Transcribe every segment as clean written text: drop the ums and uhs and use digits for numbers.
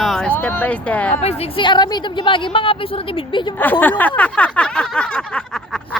Oh, step by step. Apay si Arami dam jibagi mga apay surat ibid-bid yung bulo.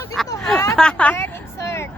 Dito ha. And insert.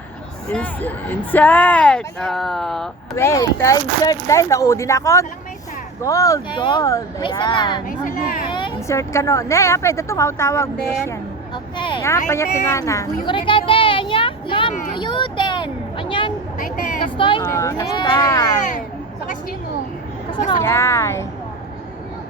Insert. Oh. Wait, insert dahil naudin ako. Talang may isa. Gold, gold. May isa lang. May isa lang. Insert ka no. Ne, apay dito tawag mo then, yan. Okay. Nga, panyatinganan. Kurekate, anya? Nam, Juyuden. Anyan? Titan. Kastoy? Kastay. Sa kasino. Kasano? Yay.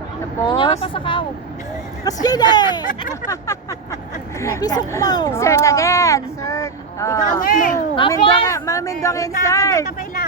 Anya Tapos, pa sa kao. Pisok mo. insert again. Insert. Oh. Mamindong insert.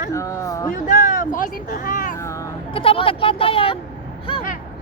Oh. Uyudam. Ball din to ha. Oh. Kita mo tagpantayan.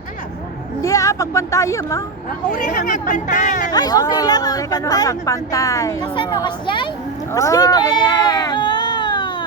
Alam. Hindi pagpantayan mo. Uri hangag pantay. Ay, okay lang. Okay ka na pagpantay. Kasano, Kasjay? Oh, ganyan.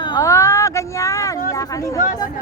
Oh, ganyan.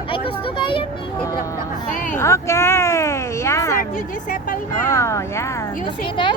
Ay, gusto ka yan eh. Okay. Okay, Insert yan. you disciple na. Oh, yan. Using to.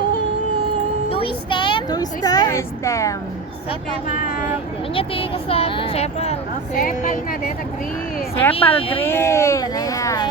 Two stem. System. Okay, ma'am. Anya ti kasag. Sepal. Sepal na dito, green. Sepal green. Ayan.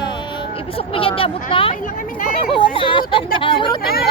Ipisok mo yan di abot na? Kailangan kami na. Surutan na. Surutan na.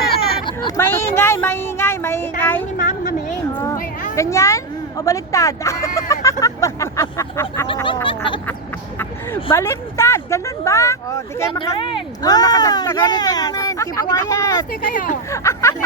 Maingay, maingay, maingay. Ni ma'am namin. Oh. Ganyan? O baliktad? Baliktad, ganun ba? Oh, di kayo makadagdagan ito naman. Keep quiet. Open kayo.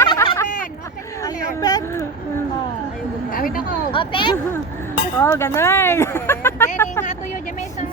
Open. Open. Kawit ako. Open. Oh, ganun. Then, ingat to yun. Diyan may isang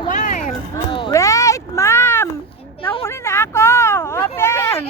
wire. Wait, ma'am! Nahuli na ako! Open!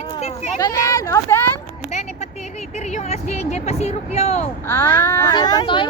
Ganun, open! And then, ipatiri-tiri yung SJ pasirok yo. Ah, Toy?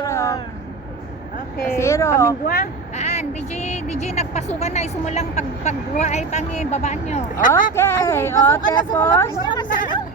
Zero. Pamingwa. DJ nagpasukan na isumulang pagruwa ay babaan nyo. Okay, o tapos?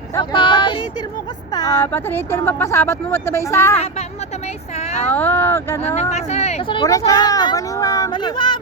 Tapos? Patiritir mo kasta. Patiritir mo, pasabat mo na ba isa? Saba mo tamay sa. Oo, ganun. Nagpasay. Pura ka, baliwam. Baliwam.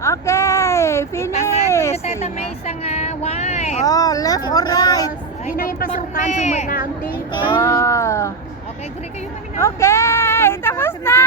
Okay, finish. Teta may isang wire. Oh, left or right? Ay, na yung pasukan. Sumanagdi. Oh. Okay, guri kayo kami na. Okay, tapos na.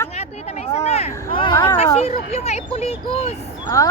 Ingato ito may isa na. Oh. Ipasirok yung ipuligos.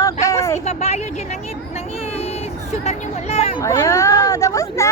Tapos Okay. ibabayo dyan nangit-shootan nyo lang. Ayun, tapos na.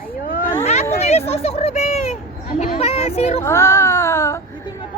Ayun. Ako ngayon susok Ruby. Ipasirok mo. Oh.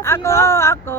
Ako.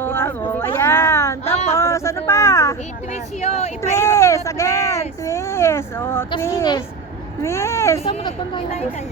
Ayan. Tapos, ano pa? I-twist yun. Twist again. Twist. Oh, twist. Twist. Kita mo tagpantayan.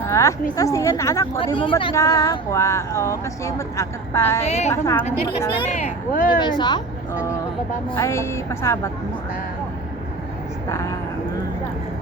Ah, kasi yan anak ko, di mo mat nga kuha. Oh, kasi mat akat pa. Okay. Ipasama Ang mo galing ka. na. Di ba isa? Oh. Ay, pasabat mo. Basta.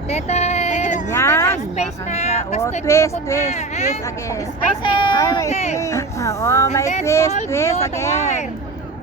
Teta, Yan. space na. Oh, Basta twist, ikot na, twist, ah. twist again. Space okay. Oh, may And then twist, hold twist you the again.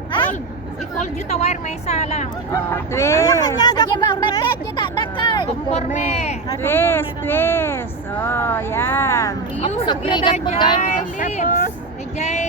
wire. I-hold you the wire, may isa lang. Oh, twist. Sige, babatet. Kita dakal. Conforme. Twist, twist. Oh, yan. Use Ako, of your nagrigat mo dad, gamit. lips. Ay, jay,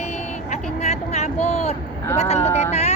aking nga itong abot. Di ba Ah. talo, teta?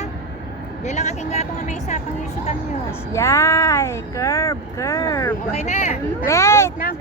Di lang aking nga itong may isa pang isutan nyo. Yay, curve, curve. Okay na. Wait, ma'am.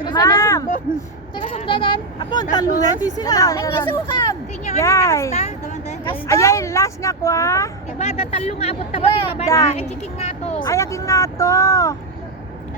Teka, sundanan. Apon, talo na, di sila. Nangisukab. Hindi niya Yay. kasta. Ayay, last nga ko ah. Diba, datalo nga abot na ba? Diba, Da. ay, chiking nga to. Ay, aking nga to.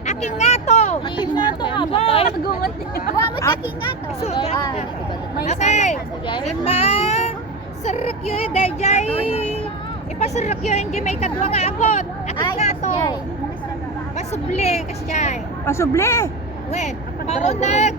Aking nga to. Aking nga to, aba. Gungot niya. Awa mo sa king nga to. May isa Okay. lang. Diba, sarap yun, dayjay. Ipasarap yun, hindi may kadwa nga abot. Aking nga to. Pasubli, kasyay. Pasubli. Wait, paunag.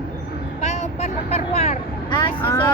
Parwar. Sige.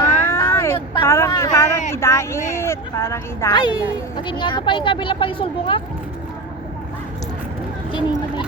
Ay, Paunag parang parwar. idait. Parang idait. Akin nga to pa yung kabila pa yung sulbo nga. Kinino ba?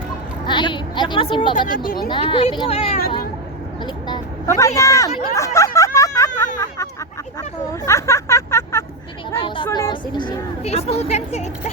Ay, atin si babatin mo na. Ikuy ko Baliktad. Baba na! Di student ka ita.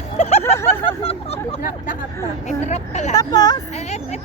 I-drop ka lang. Tapos?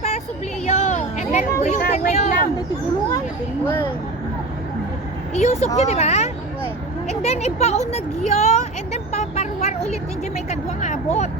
Pasubli yun. And then, uyugan yun. Iusok yun, di ba? And then, ipaunag yun. And then, paparwar ulit yun dyan may kadwa nga abot.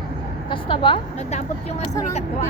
Kasta ba? Nagdabot yung nga sa may kadwa.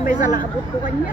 May salakabot ko kanya.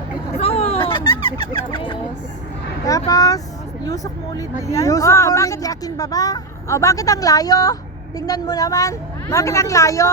Tapos? Yusok mo ulit. Yusok Yusok ulit. ulit yakin baba. Oh, bakit ang layo? Tingnan mo naman. Bakit ang layo?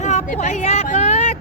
Apo ayakot.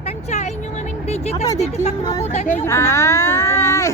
Tansyain nyo nga min DJ Apa, kasi di tipagmukudan kiman. nyo. Ay!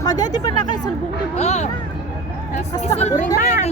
Madati pa na kay Salbong di ba? Oh. Kasi ka rin na.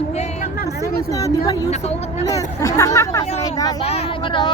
Kasi mas na, di ba, Yusuf ulit.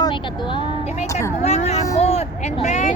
may kadwa. Di may kadwa nga abot. And then,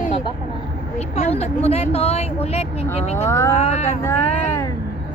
ipaunod mo na toy ulit yung di may kadwa. Oh, ganun.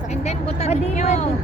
And then, butan Pwede nyo. mo,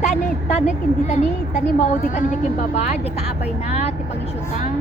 tani maudi ka na dyan baba, di ka abay na, ti pangisyutang.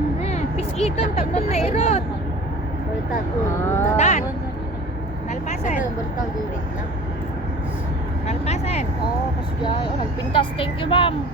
Piskiton, tagmon na irot. Dan. Nalpasan. Nalpasan. Oh, kasi jay. Oh, nagpintas. Thank you, ma'am.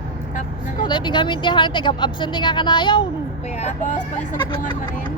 Kung na gamit di hang tigap absent nga kanayaw. Kaya, tapos pag-isalbungan mo rin.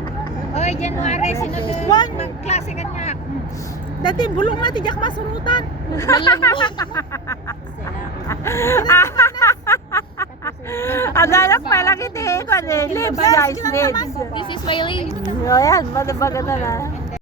Oy, January, sino One. magklase ka niya? Dati bulong na, tijak masurutan. Ang danak pala kita eh. Lips, guys, lips. This is my lane. O yan, maganda na.